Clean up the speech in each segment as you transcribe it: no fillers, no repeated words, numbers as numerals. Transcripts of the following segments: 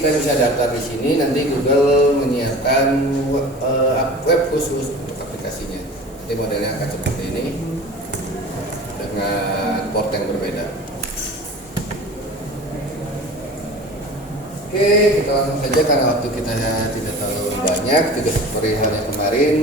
kita bisa daftar di sini. Nanti Google menyiapkan web khusus untuk aplikasinya. Nanti modelnya akan seperti ini dengan port yang berbeda. Oke, kita langsung saja karena waktu kita tidak terlalu banyak. Juga seperti halnya kemarin,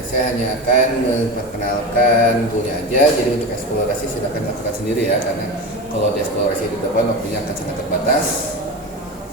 saya hanya akan memperkenalkan toolnya aja. Jadi untuk eksplorasi silakan lakukan sendiri ya, karena kalau di eksplorasi di depan waktunya akan sangat terbatas.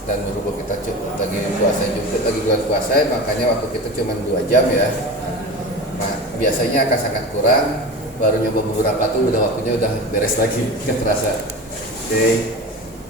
Dan berhubung kita lagi puasa juga, lagi bulan puasa, makanya waktu kita cuma 2 jam ya. Nah, biasanya akan sangat kurang. Baru nyoba beberapa tuh udah waktunya udah beres lagi, nggak terasa. Oke.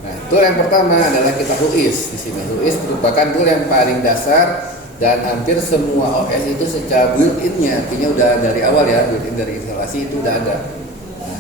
Nah, tool yang pertama adalah kita Whois di sini. Whois merupakan tool yang paling dasar dan hampir semua OS itu secara built-in-nya, artinya udah dari awal ya, built-in dari instalasi itu udah ada. Nah,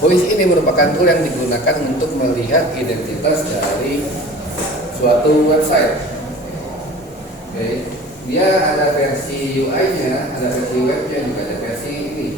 Whois ini merupakan tool yang digunakan untuk melihat identitas dari suatu website. Oke, dia ada versi UI-nya, ada versi webnya, juga ada versi ini.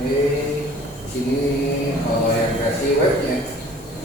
Oke, sini kalau yang versi webnya,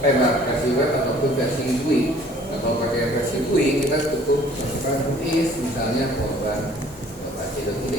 versi web ataupun versi GUI, atau pakai versi GUI kita cukup masukkan Whois, misalnya korban apache.id.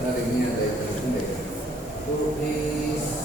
Nah, ini ada yang pendek. Whois.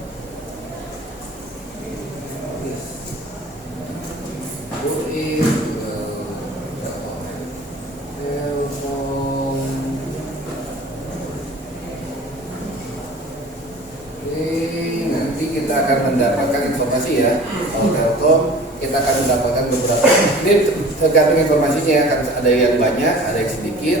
Nanti kita akan mendapatkan informasi ya. Kalau Telkom kita akan mendapatkan beberapa. Ini tergantung informasinya, akan ada yang banyak, ada yang sedikit.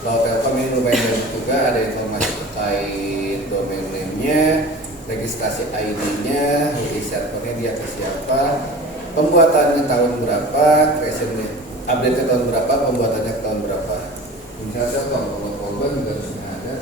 Kalau Telkom ini lumayan banyak juga, ada informasi terkait domain name-nya, registrasi ID-nya, servernya dia ke siapa, pembuatannya tahun berapa, creation update-nya tahun berapa, pembuatannya tahun berapa. Misalnya Telkom, kalau korban juga harus ada.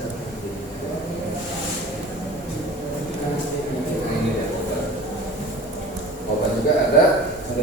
Korban juga ada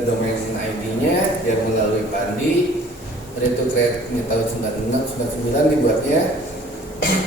domain ID-nya yang melalui Pandi. Ready to create tahun 9699 dibuatnya.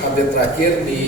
Update terakhir di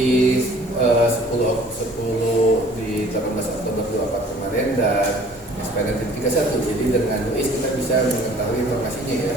10 di 18 Oktober 24 kemarin dan SPNet 31. Jadi dengan Whois kita bisa mengetahui informasinya ya.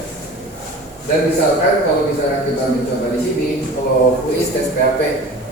Dan misalkan kalau misalnya kita mencoba di sini, kalau Whois tes PHP,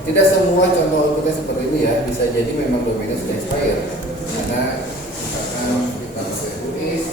tidak semua contoh outputnya seperti ini ya. Bisa jadi memang domainnya sudah expired. Karena misalkan kita pakai Whois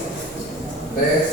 tes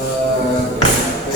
PHP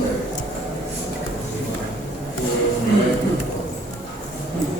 web.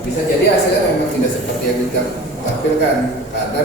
Bisa jadi hasilnya memang tidak seperti yang kita tampilkan, karena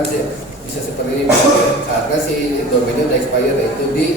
bisa seperti ini karena si domainnya udah expired, yaitu di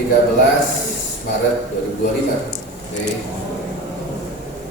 13 Maret 2025. Oke.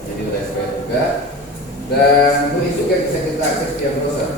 Jadi udah expired juga, dan itu juga bisa kita akses via browser.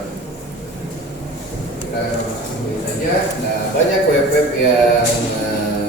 Kita kembali saja. Nah, banyak web-web yang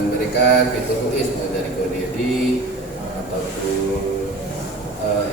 memberikan fitur Whois, mulai dari GoDaddy ataupun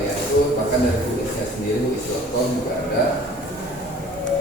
yaitu bahkan dari Whoisnya sendiri, Whois.com juga ada.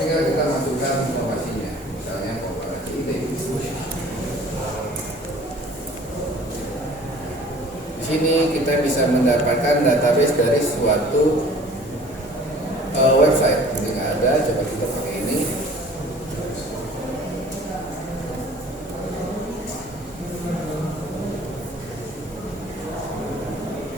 Tinggal kita masukkan informasinya, misalnya korban ini. Di sini kita bisa mendapatkan database dari suatu website. Ini nggak ada, coba kita pakai ini.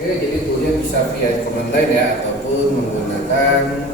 Oke, jadi toolnya bisa via command line ya, ataupun menggunakan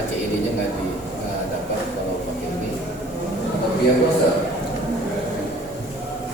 ACID-nya nggak dapat kalau pakai ini, atau via browser.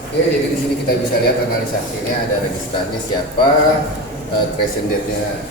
Oke, jadi di sini kita bisa lihat analisa hasilnya, ada registrasinya siapa, creation date-nya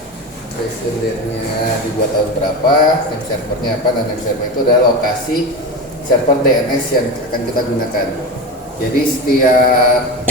dibuat tahun berapa, name servernya apa, dan name server itu adalah lokasi server DNS yang akan kita gunakan. Jadi setiap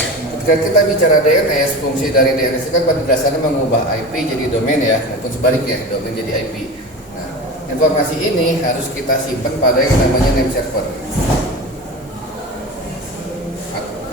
ketika kita bicara DNS, fungsi dari DNS itu kan pada dasarnya mengubah IP jadi domain ya, maupun sebaliknya, domain jadi IP. Nah, informasi ini harus kita simpan pada yang namanya name server.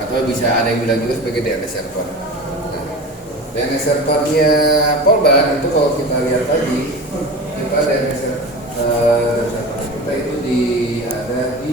Atau bisa ada yang bilang juga sebagai DNS server. Nah, DNS servernya Polban itu kalau kita lihat tadi, kita DNS server kita itu ada di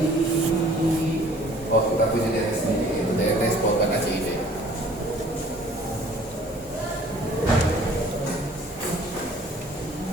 kita punya DNS sendiri, itu DNS Polban ACID.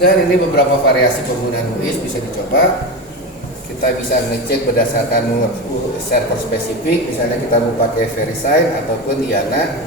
Dan ini beberapa variasi penggunaan UIS bisa dicoba. Kita bisa ngecek berdasarkan server spesifik, misalnya kita mau pakai VeriSign ataupun IANA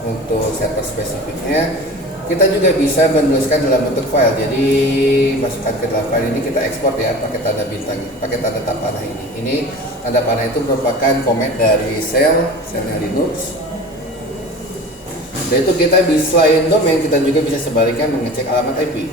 untuk server spesifiknya. Kita juga bisa menuliskan dalam bentuk file, jadi masukkan ke dalam file ini, kita ekspor ya pakai tanda bintang, pakai tanda panah ini. Ini tanda panah itu merupakan comment dari shellnya Linux. Dan itu kita bisa, selain domain, kita juga bisa sebaliknya mengecek alamat IP.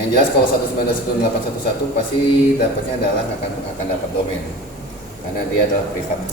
Yang jelas kalau 192.168.111 pasti dapatnya adalah akan dapat domain, karena dia adalah privat,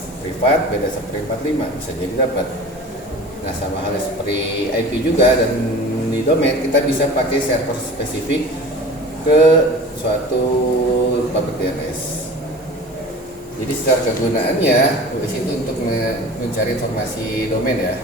beda seperti 45 bisa jadi dapat. Nah, sama halnya seperti IP juga, dan di domain kita bisa pakai server spesifik ke suatu public DNS. Jadi secara kegunaannya di situ untuk mencari informasi domain ya,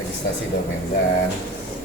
registrasi domain. Dan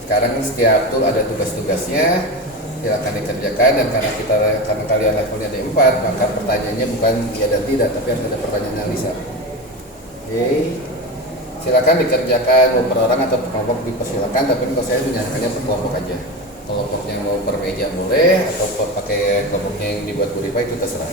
sekarang setiap tool ada tugas-tugasnya, silakan dikerjakan. Dan karena kalian levelnya D4, maka pertanyaannya bukan iya dan tidak, tapi harus ada pertanyaan analisa. Oke. Silakan dikerjakan mau per orang atau per kelompok dipersilakan, tapi kalau saya menyarankannya per kelompok aja. Kelompoknya mau per meja boleh, atau pakai kelompoknya yang dibuat Guripa itu terserah.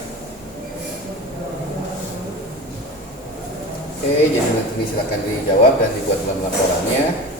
Oke, jadi nanti silakan dijawab dan dibuat dalam laporannya.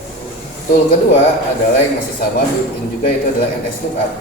Tool kedua adalah yang masih sama, built-in juga, itu adalah NSLOOKUP.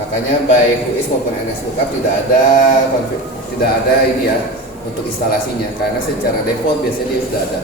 Makanya baik UIS maupun NSLOOKUP tidak ada ini ya untuk instalasinya, karena secara default biasanya dia sudah ada.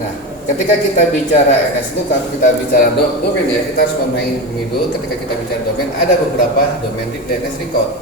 Nah, ketika kita bicara NSLOOKUP, kita bicara domain ya, kita harus memahami dulu ketika kita bicara domain ada beberapa domain DNS record.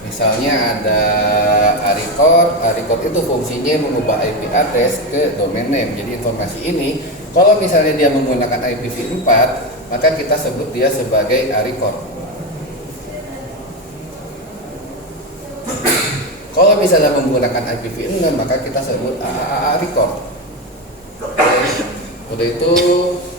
Misalnya ada record itu fungsinya mengubah IP address ke domain name. Jadi informasi ini kalau misalnya dia menggunakan IPv4, maka kita sebut dia sebagai record. Kalau misalnya menggunakan IPv6, maka kita sebut AAA record. Udah itu,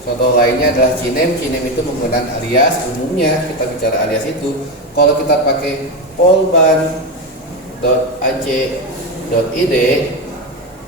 contoh lainnya adalah CNAME. CNAME itu menggunakan alias. Umumnya kita bicara alias itu, kalau kita pakai polban.ac.id,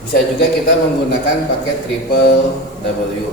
bisa juga kita menggunakan pakai www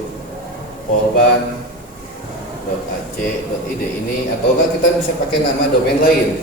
polban.ac.id ini, atau enggak kita bisa pakai nama domain lain,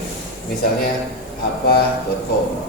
misalnya apa.com.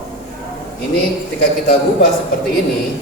Ini ketika kita ubah seperti ini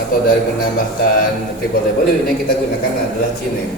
atau dari menambahkan www, ini kita gunakan adalah CNAME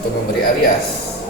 untuk memberi alias,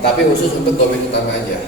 tapi khusus untuk domain utama aja.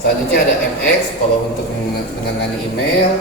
Selanjutnya ada MX kalau untuk menangani email,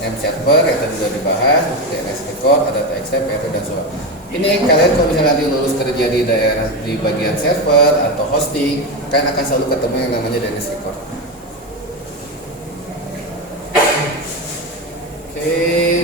server yang tadi sudah dibahas, untuk DNS record, ada TXT, PT dan so on. Ini kalian kalau misalnya nanti lulus kerja di daerah di bagian server atau hosting, kalian akan selalu ketemu yang namanya DNS record. Oke,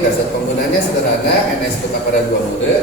dasar penggunanya sederhana. NSLOOKUP pada dua mode.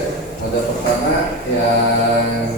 Mode pertama yang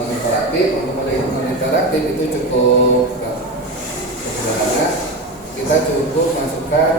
non interaktif. Untuk mode non interaktif itu cukup sederhana. Kita cukup masukkan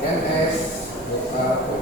NSLOOKUP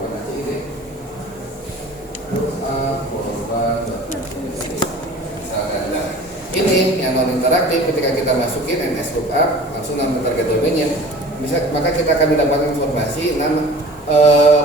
ini yang non interaktif. Ketika kita masukin NSLOOKUP langsung nama target domainnya, maka kita akan mendapatkan informasi nama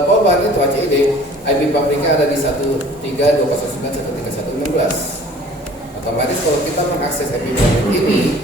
Polban itu ACID, IP pabriknya ada di 132.109.131.16. Otomatis kalau kita mengakses IP pabrik ini,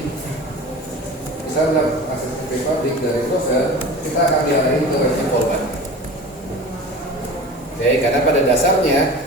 misalnya akses IP pabrik dari browser, kita akan diarahin ke website Polban. Oke, karena pada dasarnya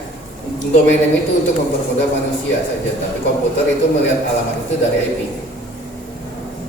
domain name itu untuk mempermudah manusia saja, tapi komputer itu melihat alamat itu dari IP.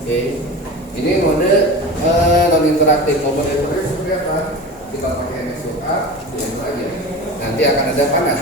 Oke, ini mode non interaktif. Mode interaktif seperti apa? Kita pakai NSLOOKUP, diam aja. Nanti akan ada panah.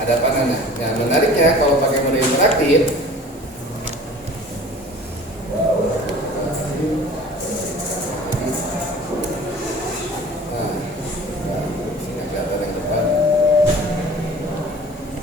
Ada panahnya. Nah, menariknya kalau pakai mode interaktif,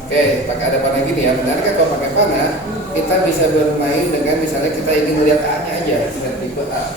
Oke, pakai ada panah gini ya. Benarkah kalau pakai panah kita bisa bermain dengan misalnya kita ingin melihat A-nya aja, tidak tipe A.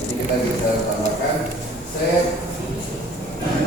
Jadi kita kita bisa tambahkan set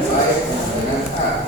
baik dengan A.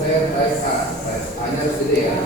Set baik A. A-nya harus gede ya.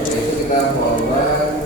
Itu kita forward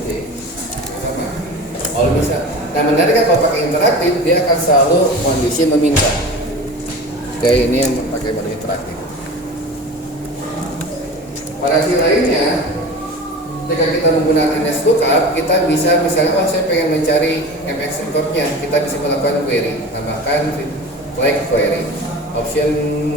gede. Kalau bisa. Nah menarik kan kalau pakai interaktif dia akan selalu kondisi meminta. Kayak ini yang pakai mode interaktif. Variasi lainnya, ketika kita menggunakan NS lookup, kita bisa misalnya, saya pengen mencari MX record-nya, kita bisa melakukan query, tambahkan flag query, option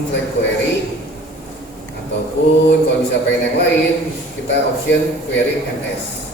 flag query, ataupun kalau bisa pengen yang lain, kita option query NS.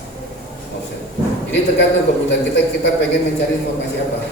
Option. Jadi tergantung kebutuhan kita pengen mencari informasi apa.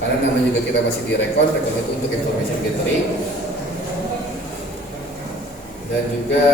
Karena namanya juga kita masih di record itu untuk information gathering. Dan juga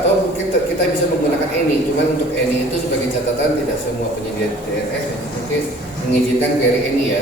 atau mungkin kita bisa menggunakan any, cuman untuk any itu sebagai catatan tidak semua penyedia DNS mungkin mengizinkan query any ya.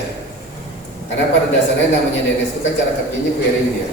Karena pada dasarnya namanya DNS itu kan cara kerjanya querying dia.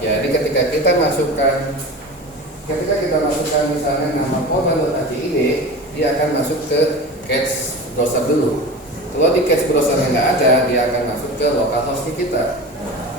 Jadi ketika kita masukkan misalnya nama format.id, dia akan masuk ke cache browser dulu. Kalau di cache browser nggak ada, dia akan masuk ke localhost kita.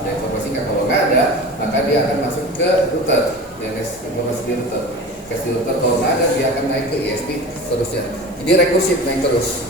Dan informasinya kalau nggak ada, maka dia akan masuk ke router. DNS informasi di router. Cache di router kalau nggak ada, dia akan naik ke ISP seterusnya. Jadi rekursif naik terus.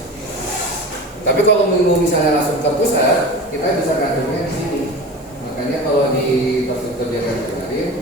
Tapi kalau mau misalnya langsung ke pusat, kita bisa ngaturnya di sini. Makanya kalau di infrastruktur jaringan kemarin,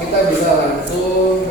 kita bisa langsung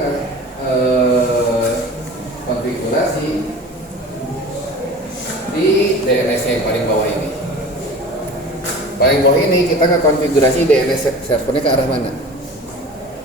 konfigurasi di DNS yang paling bawah ini. Paling bawah ini kita ngekonfigurasi DNS servernya ke arah mana.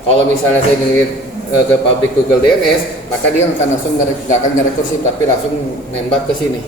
Kalau misalnya saya ingin ke public Google DNS, maka dia akan langsung nggak akan ngerekursif, tapi langsung nembak ke sini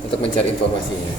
untuk mencari informasinya.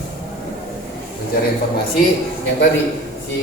Mencari informasi yang tadi si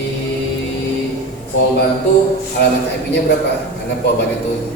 Polban itu alamat IP-nya berapa? Karena Polban itu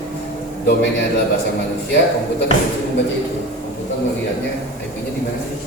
domainnya adalah bahasa manusia, komputer bisa membaca itu. Komputer melihatnya IP-nya di mana sih?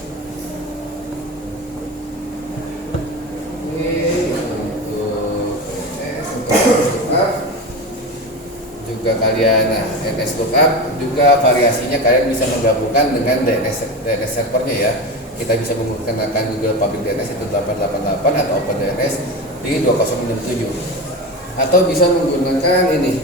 Juga kalian NS lookup juga variasinya kalian bisa menggabungkan dengan DNS servernya ya. Kita bisa menggunakan Google Public DNS itu 888 atau Open DNS di 2067 atau bisa menggunakan ini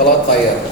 Cloudflare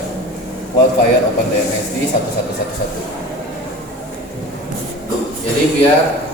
Open DNS di 1111. Jadi biar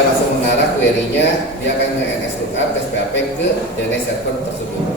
langsung mengarah query-nya, dia akan nge-NS lookup tes PHP ke DNS server tersebut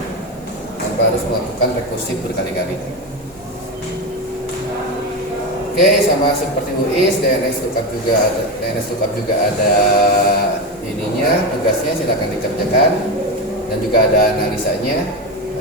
tanpa harus melakukan rekursif berkali-kali. Oke, sama seperti UIS, DNS lookup juga ada ininya, tugasnya silakan dikerjakan, dan juga ada analisanya,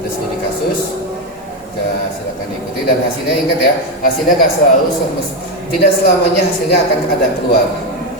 ada studi kasus, silakan diikuti, dan hasilnya ingat ya, hasilnya tidak selamanya hasilnya akan ada keluar,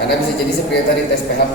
karena bisa jadi seperti tadi tes PHP,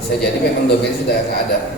bisa jadi memang domain sudah nggak ada.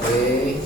Oke.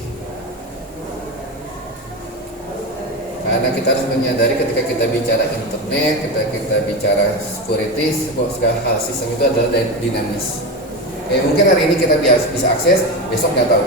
Karena kita harus menyadari ketika kita bicara internet, kita bicara security, segala hal sistem itu adalah dinamis. Oke, mungkin hari ini kita bisa akses, besok nggak tahu.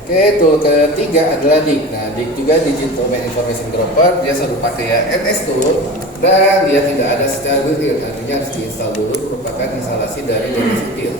Oke, tool ketiga adalah DIG. Nah, DIG juga Digital Domain Information Dropper, dia serupa kayak NS tool dan dia tidak ada secara built-in, artinya harus diinstal dulu, merupakan instalasi dari DNS util,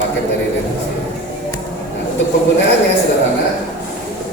paket dari DNS. Nah, untuk penggunaannya sederhana,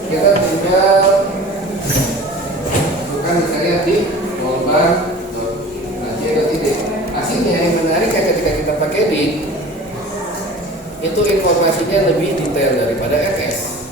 kita tinggal bukan misalnya di polban.id. Hasilnya yang menarik ketika kita pakai DIG, itu informasinya lebih detail daripada NS.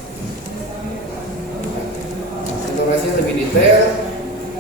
Informasinya lebih detail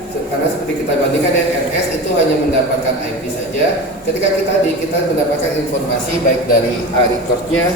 karena seperti kita bandingkan dengan NS itu hanya mendapatkan IP saja. Ketika kita mendapatkan informasi baik dari A-record-nya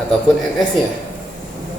ataupun NS-nya.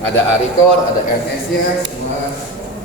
Ada A-record, ada NS-nya, semua.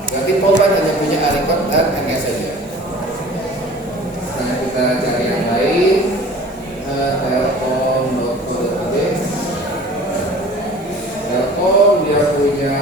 Berarti Polban hanya punya A-record dan NS saja. Nah, kita cari yang lain. Telkom dia punya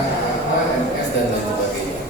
NS dan lain sebagainya.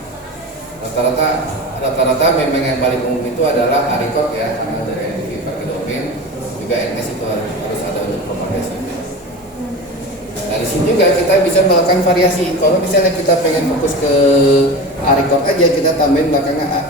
Rata-rata memang yang paling umum itu adalah A-record ya, karena dari NDV pakai domain, juga NS itu harus ada untuk propagasinya. Dari sini juga kita bisa melakukan variasi. Kalau misalnya kita pengen fokus ke A record aja, kita tambahin belakangnya A.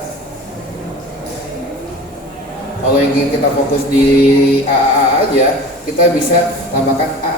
Kalau yang ingin kita fokus di A aja, kita bisa tambahkan A.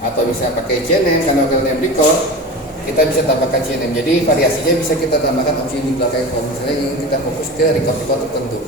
Atau bisa pakai CNM karena name record, kita bisa tambahkan CNM. Jadi variasinya bisa kita tambahkan opsi di belakang kalau misalnya ingin kita fokus ke record tertentu.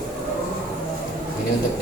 Ini untuk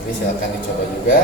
jadi silakan dicoba juga.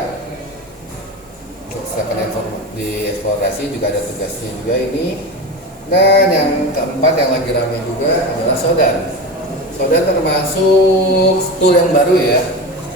Silakan di eksplorasi juga ada tugasnya juga ini. Dan yang keempat yang lagi ramai juga adalah Shodan. Shodan termasuk tool yang baru ya,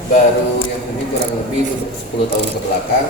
baru yang kurang lebih 10 tahun ke belakang.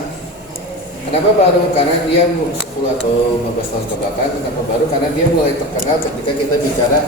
Kenapa baru? Karena dia 10 atau 15 tahun ke belakang. Kenapa baru? Karena dia mulai terkenal ketika kita bicara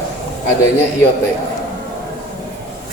adanya IoT.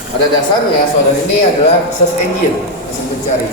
Pada dasarnya Shodan ini adalah search engine, mesin pencari.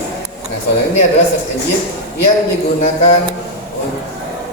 Nah, Shodan ini adalah search engine yang digunakan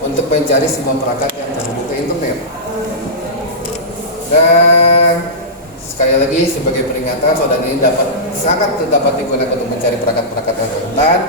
untuk mencari semua perangkat yang terhubung ke internet. Dan sekali lagi sebagai peringatan, Shodan ini sangat dapat digunakan untuk mencari perangkat-perangkat yang rentan.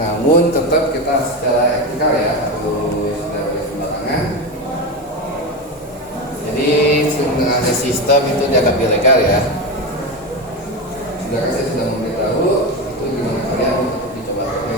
Namun tetap kita secara etikal ya harus dari belakangan. Jadi dengan sistem itu dianggap ilegal ya. Sebenarnya saya sudah memberitahu itu gimana kalian untuk dicoba saja.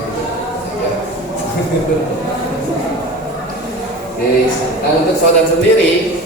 Nah untuk Shodan sendiri,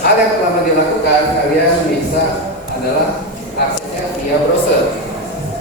hal yang pertama dilakukan kalian bisa adalah aksesnya via browser.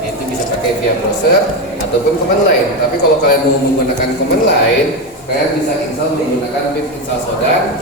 Itu bisa pakai via browser ataupun command line. Tapi kalau kalian mau menggunakan command line, kalian bisa install menggunakan pip install Shodan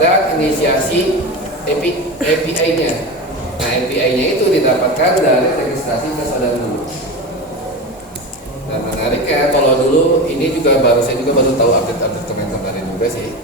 dan inisiasi API-nya. Nah, API-nya itu didapatkan dari registrasi ke Shodan dulu. Dan menariknya kalau dulu ini juga saya juga baru tahu update kemarin juga sih.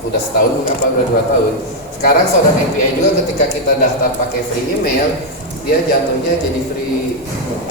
Udah setahun apa udah 2 tahun. Sekarang Shodan API juga ketika kita daftar pakai free email, dia jatuhnya jadi free,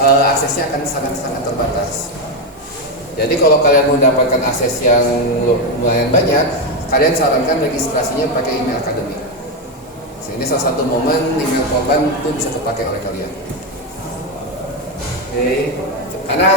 aksesnya akan sangat-sangat terbatas. Jadi kalau kalian mau mendapatkan akses yang lumayan banyak, kalian sarankan registrasinya pakai email akademik. Ini salah satu momen email korban itu bisa terpakai oleh kalian. Oke. Karena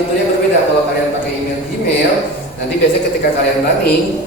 fiturnya berbeda. Kalau kalian pakai email Gmail, nanti biasanya ketika kalian running,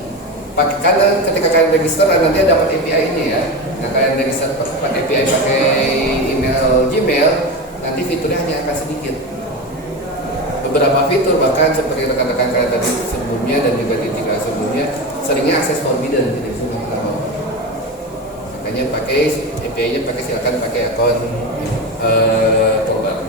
karena ketika kalian register nanti dapat API-nya ya. Nah, kalian register pakai API pakai email Gmail, nanti fiturnya hanya akan sedikit. Beberapa fitur bahkan seperti rekan-rekan kalian tadi sebelumnya dan juga di tinggal sebelumnya seringnya akses forbidden, jadi semua kita mau. Makanya pakai API-nya silakan pakai akun korban.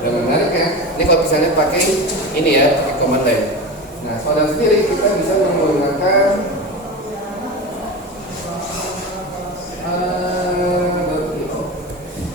Dan menarik ya, ini kalau misalnya pakai ini ya, pakai command line. Nah, Shodan sendiri kita bisa menggunakan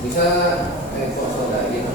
bisa Shodan ini.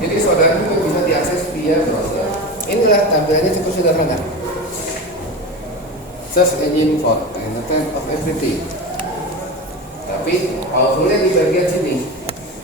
Jadi Shodan itu bisa diakses via browser. Inilah tampilannya cukup sederhana. Search engine for Internet of Everything. Tapi powerfulnya di bagian sini.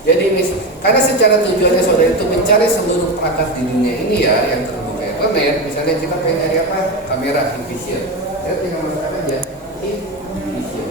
Jadi karena secara tujuannya Shodan itu mencari seluruh perangkat di dunia ini ya yang terhubung ke internet. Misalnya kita pengen nyari apa? Kamera Invision. Saya tinggal masukkan aja Invision.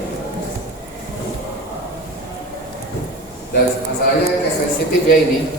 Dan masalahnya kayak sensitif ya ini.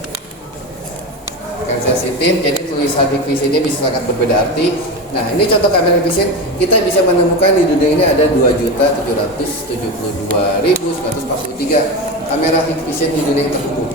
Kayak sensitif, jadi tulisan Invisionnya bisa sangat berbeda arti. Nah, ini contoh kamera vision, kita bisa menemukan di dunia ini ada 2.772.943 kamera vision di dunia yang terhubung.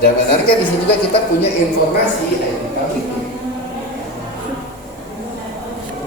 Dan menariknya di sini juga kita punya informasi IP public.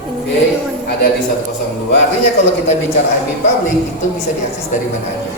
Oke, ada di 102. Artinya kalau kita bicara IP public itu bisa diakses dari mana aja.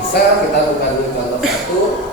Bisa kita buka dulu contoh satu.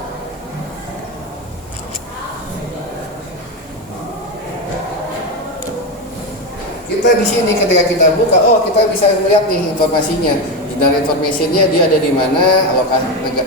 Kita di sini ketika kita buka, kita bisa melihat nih informasinya. Dan informasinya dia ada di mana,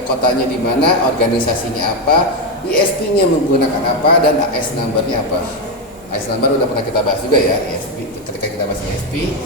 kotanya di mana, organisasinya apa, ISP-nya menggunakan apa, dan AS number-nya apa. AS number udah pernah kita bahas juga ya, ISP, ketika kita bahas ISP.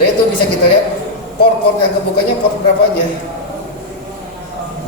Dan itu bisa kita lihat port-port yang kebukanya port berapa aja.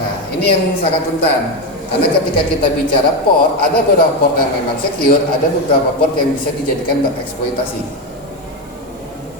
Nah, ini yang sangat rentan. Karena ketika kita bicara port, ada beberapa port yang memang secure, ada beberapa port yang bisa dijadikan eksploitasi.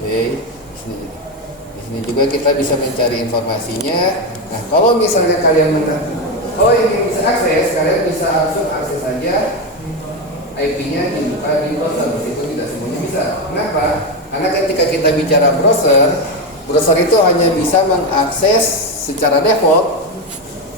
Oke, di sini juga kita bisa mencari informasinya. Nah, kalau misalnya kalian kalau ingin bisa akses, kalian bisa langsung akses saja IP-nya dibuka di browser. Itu tidak semuanya bisa. Kenapa? Karena ketika kita bicara browser itu hanya bisa mengakses secara default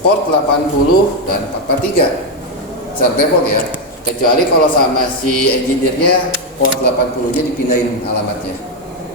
port 80 dan 443 secara default ya. Kecuali kalau sama si engineer-nya port 80-nya dipindahin alamatnya.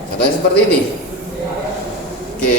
Contohnya seperti ini. Oke.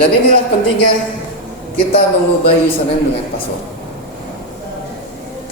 Dan inilah pentingnya kita mengubah username dengan password.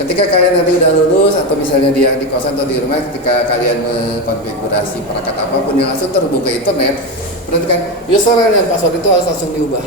Ketika kalian nanti udah lulus atau misalnya di kosan atau di rumah, ketika kalian mengkonfigurasi perangkat apapun yang langsung terhubung ke internet, berarti kan username dan password itu harus langsung diubah.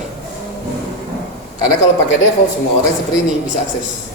Karena kalau pakai default semua orang seperti ini bisa akses.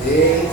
Oke.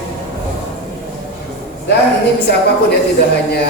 Dan ini bisa apapun ya, tidak hanya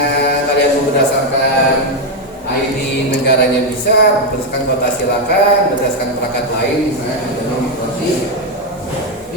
kalian berdasarkan ID negaranya bisa, berdasarkan kota silakan, berdasarkan perangkat lain, misalnya ada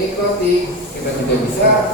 mikrotik, kita juga bisa.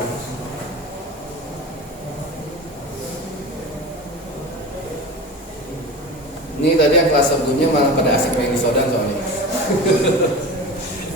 Ini tadi yang kelas sebelumnya malah pada asik main di sodan soalnya.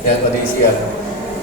Yang tadi siap.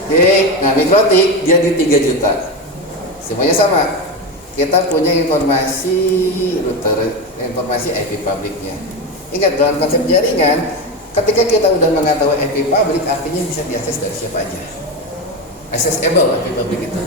Oke, nah mikrotik dia di 3 juta. Semuanya sama. Kita punya informasi router, informasi IP publiknya. Ingat dalam konsep jaringan, ketika kita udah mengetahui IP publik, artinya bisa diakses dari siapa aja. Accessible IP publik itu.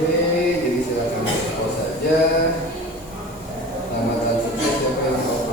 Oke, jadi silakan follow saja. Selamat dan sukses siapa yang mau.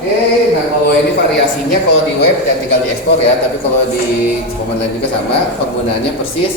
Oke, nah kalau ini variasinya kalau di web ya tinggal diekspor ya, tapi kalau di command line juga sama, penggunaannya persis.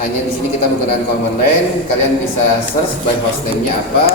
Hanya di sini kita menggunakan command line, kalian bisa search by hostname-nya apa.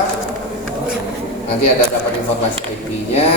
Nanti ada dapat informasi IP-nya,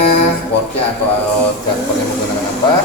portnya atau transportnya menggunakan apa.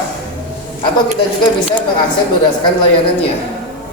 Atau kita juga bisa mengakses berdasarkan layanannya.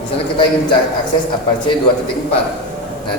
Misalnya kita ingin akses Apache 2.4. Nah,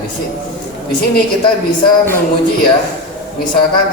di sini kita bisa menguji ya. Misalkan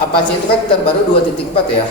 Apache itu kan terbaru 2.4 ya.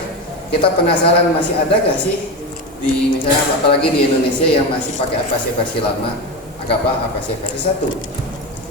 Kita penasaran masih ada gak sih di misalnya apalagi di Indonesia yang masih pakai Apache versi lama, Apache versi 1.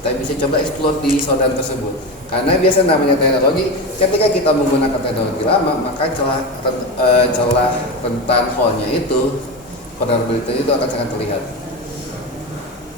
Kita bisa coba explore di sodan tersebut. Karena biasa namanya teknologi, ketika kita menggunakan teknologi lama, maka celah rentan hole-nya itu, vulnerability itu akan sangat terlihat.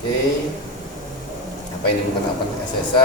Oke. Apa ini menggunakan SSH?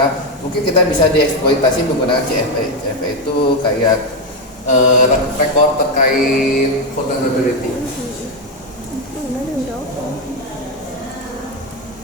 Mungkin kita bisa dieksploitasi menggunakan CFA. CFA itu kayak rekor terkait vulnerability.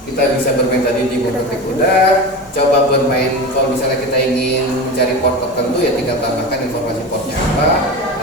Kita bisa bermain tadi di Monotik udah, coba bermain kalau misalnya kita ingin mencari port tertentu ya tinggal tambahkan informasi portnya apa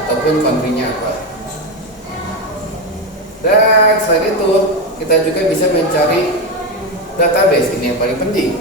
ataupun country-nya apa. Dan selain itu kita juga bisa mencari database, ini yang paling penting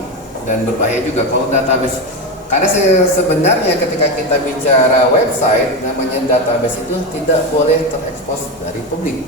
dan berbahaya juga kalau database. Karena sebenarnya ketika kita bicara website, namanya database itu tidak boleh terekspos dari publik,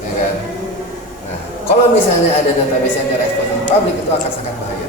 ya kan? Nah, kalau misalnya ada database yang terekspos dari publik itu akan sangat bahaya.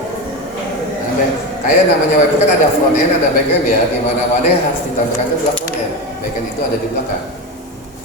Nah, kayak namanya web kan ada front end, ada back end ya. Di mana-mana yang harus ditampilkan itu adalah front end, back end itu ada di belakang.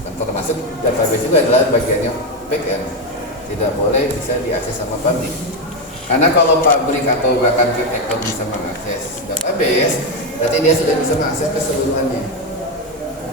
Dan termasuk database juga adalah bagiannya back end. Tidak boleh bisa diakses sama publik. Karena kalau pabrik atau bahkan arsitektur bisa mengakses database, berarti dia sudah bisa mengakses keseluruhannya.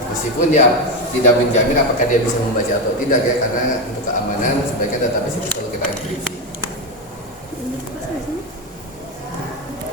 Meskipun dia tidak menjamin apakah dia bisa membaca atau tidak ya, karena untuk keamanan sebaiknya database itu selalu kita enkripsi.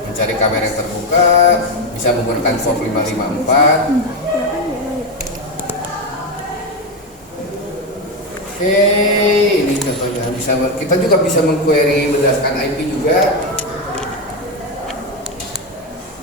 Mencari kamera yang terbuka, bisa menggunakan port 554. Oke, ini contohnya kita juga bisa mengquery berdasarkan IP juga.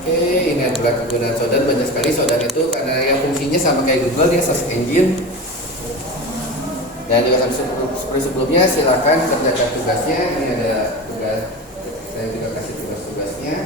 Oke, ini adalah kegunaan Sodan, banyak sekali Sodan itu karena yang fungsinya sama kayak Google, dia search engine. Dan juga seperti sebelumnya silakan kerjakan tugasnya. Ini ada tugas, saya juga kasih tugas-tugasnya.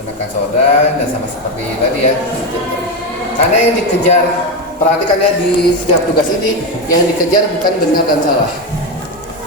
Gunakan Sodan dan sama seperti tadi ya. Karena yang dikejar, perhatikan ya di setiap tugas ini, yang dikejar bukan benar dan salah.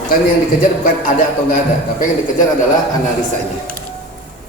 Kan yang dikejar bukan ada atau nggak ada, tapi yang dikejar adalah analisanya.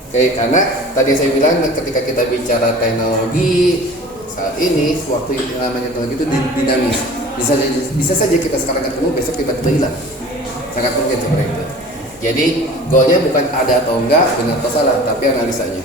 Oke, karena tadi saya bilang ketika kita bicara teknologi saat ini, waktu yang namanya teknologi itu dinamis. Bisa saja kita sekarang ketemu, besok kita hilang. Sangat mungkin seperti itu. Jadi goalnya bukan ada atau enggak, benar atau salah, tapi analisanya.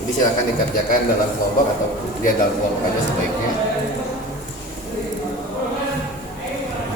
Jadi silakan dikerjakan dalam kelompok atau dia dalam kelompok aja sebaiknya.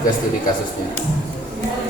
Juga studi kasusnya.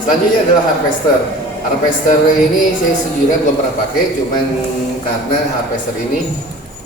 Selanjutnya adalah harvester. Harvester ini saya sejujurnya belum pernah pakai, cuman karena harvester ini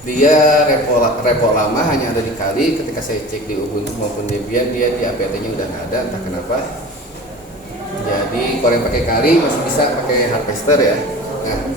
dia repo lama, hanya ada di Kali. Ketika saya cek di Ubuntu maupun Debian, dia di apt-nya udah nggak ada, entah kenapa. Jadi kalau yang pakai Kali masih bisa pakai harvester ya. Nah,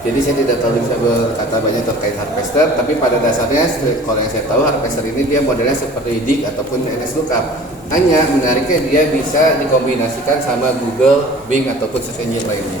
jadi saya tidak terlalu bisa berkata banyak terkait harvester, tapi pada dasarnya kalau yang saya tahu harvester ini dia modelnya seperti Dig ataupun NSLOOKUP. Hanya menariknya dia bisa dikombinasikan sama Google, Bing ataupun search engine lainnya.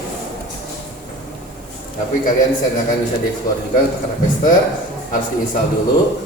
Tapi kalian silakan bisa dieksplor juga untuk harvester, harus diinstal dulu.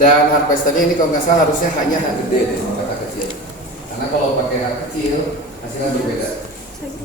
Dan harvesternya ini kalau nggak salah harusnya hanya H gede deh, kata kecil. Karena kalau pakai H kecil hasilnya berbeda.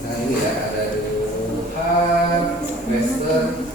Nah ini ya ada dulu harvester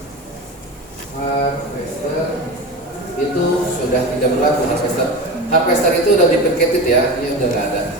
itu sudah tidak berlaku harvester. Harvester itu udah deprecated ya, ini udah nggak ada.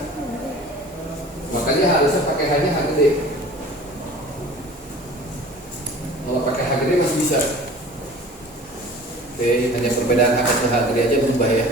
Makanya harusnya pakai hanya H gede. Kalau pakai H gede masih bisa. Oke, hanya perbedaan H kecil H gede aja berubah ya.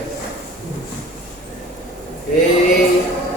Oke,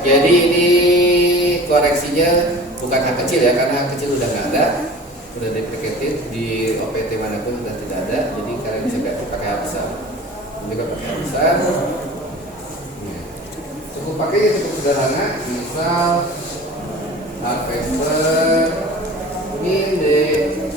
jadi ini koreksinya bukan H kecil ya, karena H kecil udah nggak ada, udah deprecated di OPT manapun sudah tidak ada. Jadi kalian bisa pakai H besar. Ini juga pakai H besar. Cukup pakai ya, cukup sederhana. Misal harvester ini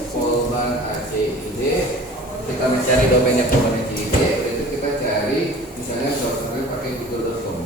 Polban ACID, kita mencari domainnya Polban ACID, itu kita cari misalnya browsernya pakai google.com.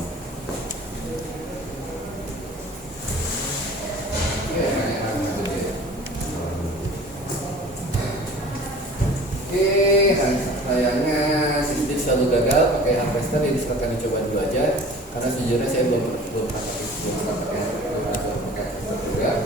Oke, sayangnya sedikit selalu gagal pakai harvester, jadi silakan dicoba dulu aja. Karena sejujurnya saya belum pakai harvester juga.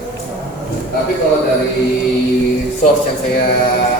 Tapi kalau dari source yang saya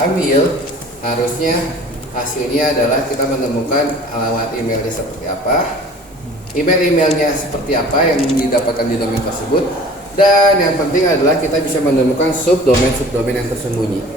ambil, harusnya hasilnya adalah kita menemukan alamat emailnya seperti apa, emailnya seperti apa yang didapatkan di domain tersebut, dan yang penting adalah kita bisa menemukan subdomain yang tersembunyi.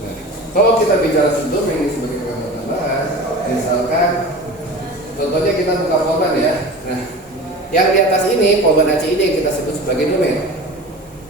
Nah, kalau kita bicara subdomain ini sebagai tambahan, misalkan contohnya kita buka Polban ya. Nah, yang di atas ini Polban ACID yang kita sebut sebagai domain,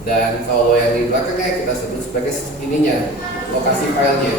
dan kalau yang di belakangnya kita sebut sebagai ininya, lokasi filenya.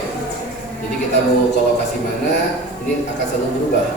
Jadi kita mau ke lokasi mana, ini akan selalu berubah.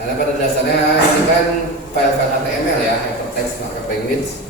Karena pada dasarnya ini kan file-file HTML ya, hypertext markup language.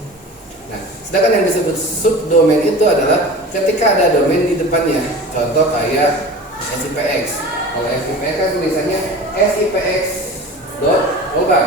Nah, sedangkan yang disebut subdomain itu adalah ketika ada domain di depannya. Contoh kayak SIPX. Kalau SIPX kan tulisannya SIPX.Polban.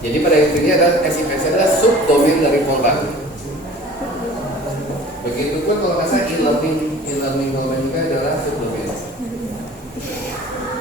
Jadi pada intinya adalah SIPX adalah subdomain dari Polban. Begitupun kalau kata e-learning Polban juga adalah subdomain.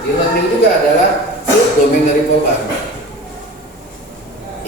E-learning juga adalah subdomain dari Polban.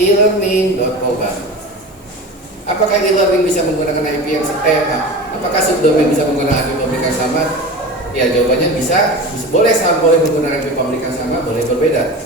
E-learning.Polban. Apakah e-learning bisa menggunakan IP yang apakah subdomain bisa menggunakan IP publik yang sama? Ya, jawabannya bisa boleh menggunakan IP publik yang sama, boleh berbeda.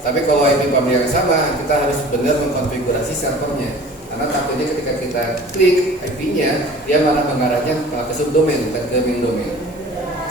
Tapi kalau IP publik yang sama, kita harus benar mengkonfigurasi servernya. Karena takutnya ketika kita klik IP-nya, dia malah mengarahnya ke subdomain, bukan ke main domain.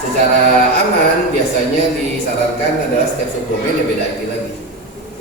Secara aman, biasanya disarankan adalah setiap subdomain ya beda IP lagi.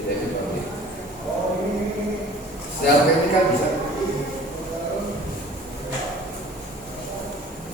Beda IP publik. Secara teknikal bisa.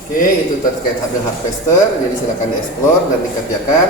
Oke, itu terkait harvester, jadi silakan dieksplor dan dikerjakan.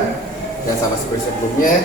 Dan sama seperti sebelumnya,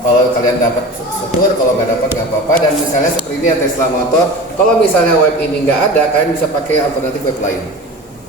kalau kalian dapat syukur, kalau nggak dapat nggak apa-apa. Dan misalnya seperti ini ya Tesla Motor, kalau misalnya web ini nggak ada, kalian bisa pakai alternatif web lain,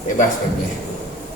bebas webnya.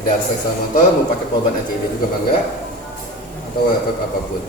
Tidak harus Tesla Motor, mau pakai Polban ACID juga bangga, atau web apapun.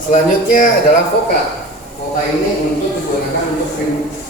Selanjutnya adalah Voca. Voca ini untuk digunakan untuk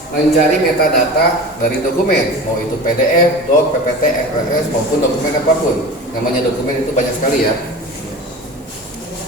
mencari metadata dari dokumen, mau itu PDF, doc, PPT, RSS maupun dokumen apapun. Namanya dokumen itu banyak sekali ya.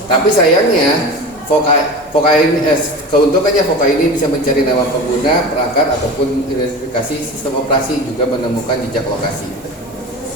Tapi sayangnya Voca ini keuntungannya Voca ini bisa mencari nama pengguna, perangkat ataupun identifikasi sistem operasi, juga menemukan jejak lokasi.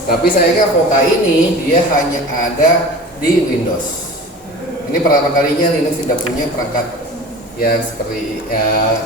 Tapi sayangnya Voca ini dia hanya ada di Windows. Ini pertama kalinya Linux tidak punya perangkat yang seperti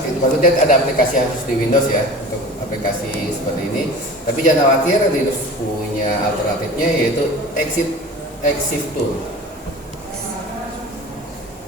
itu, maksudnya ada aplikasi khusus di Windows ya untuk aplikasi seperti ini. Tapi jangan khawatir, Linux punya alternatifnya yaitu Exif Tool.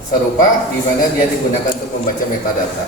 Serupa di mana dia digunakan untuk membaca metadata.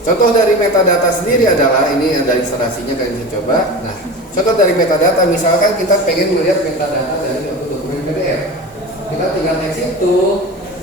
Contoh dari metadata sendiri adalah ini ada ilustrasinya, kalian bisa coba. Nah, contoh dari metadata misalkan kita pengen melihat metadata dari dokumen PDF. Kita tinggal exit itu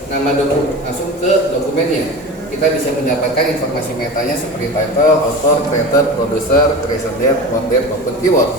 nama dokumen langsung ke dokumennya. Kita bisa mendapatkan informasi metanya seperti title, author, creator, producer, creation date, port date maupun keyword.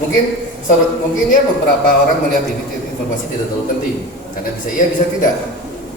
Mungkin ya beberapa orang melihat ini informasi tidak terlalu penting karena bisa iya bisa tidak.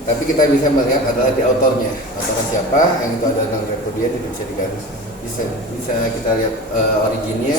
Tapi kita bisa melihat adalah di autornya, autornya siapa, yang itu ada dalam repo dia bisa digaris, bisa kita lihat originnya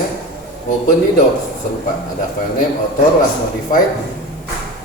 maupun di docs serupa ada file name, author, last modified.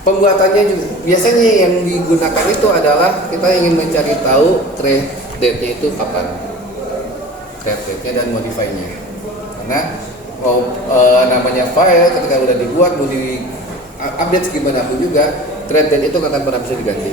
Pembuatannya juga biasanya yang digunakan itu adalah kita ingin mencari tahu create date-nya itu kapan, create date-nya dan modify-nya. Karena namanya file ketika udah dibuat mau di update gimana pun juga create date itu nggak akan pernah bisa diganti.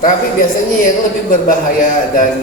Tapi biasanya yang lebih berbahaya dan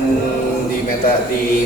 di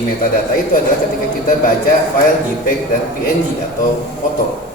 metadata itu adalah ketika kita baca file JPEG dan PNG atau foto.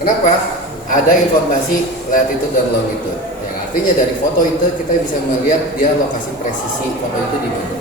Kenapa? Ada informasi latitude dan longitude. Yang artinya dari foto itu kita bisa melihat dia lokasi presisi foto itu di mana.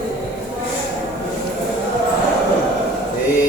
Oke.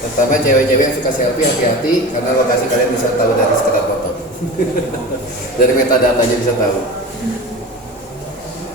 Terutama cewek-cewek yang suka selfie, hati-hati karena lokasi kalian bisa tahu dari sekedar foto. Dari metadata aja bisa tahu.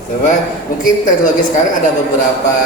Coba, mungkin teknologi sekarang ada beberapa,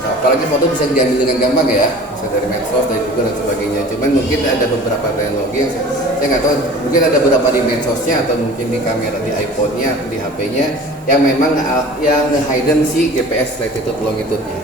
apalagi foto bisa diambil dengan gampang ya, bisa dari medsos, dari Google dan sebagainya. Cuman mungkin ada beberapa teknologi yang saya nggak tahu, mungkin ada beberapa di medsosnya atau mungkin di kamera di iPhone-nya atau di HP-nya yang memang yang hidden si GPS latitude longitude-nya.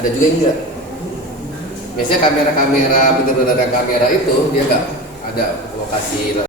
Ada juga yang enggak. Biasanya kamera benar-benar ada kamera itu dia nggak ada lokasi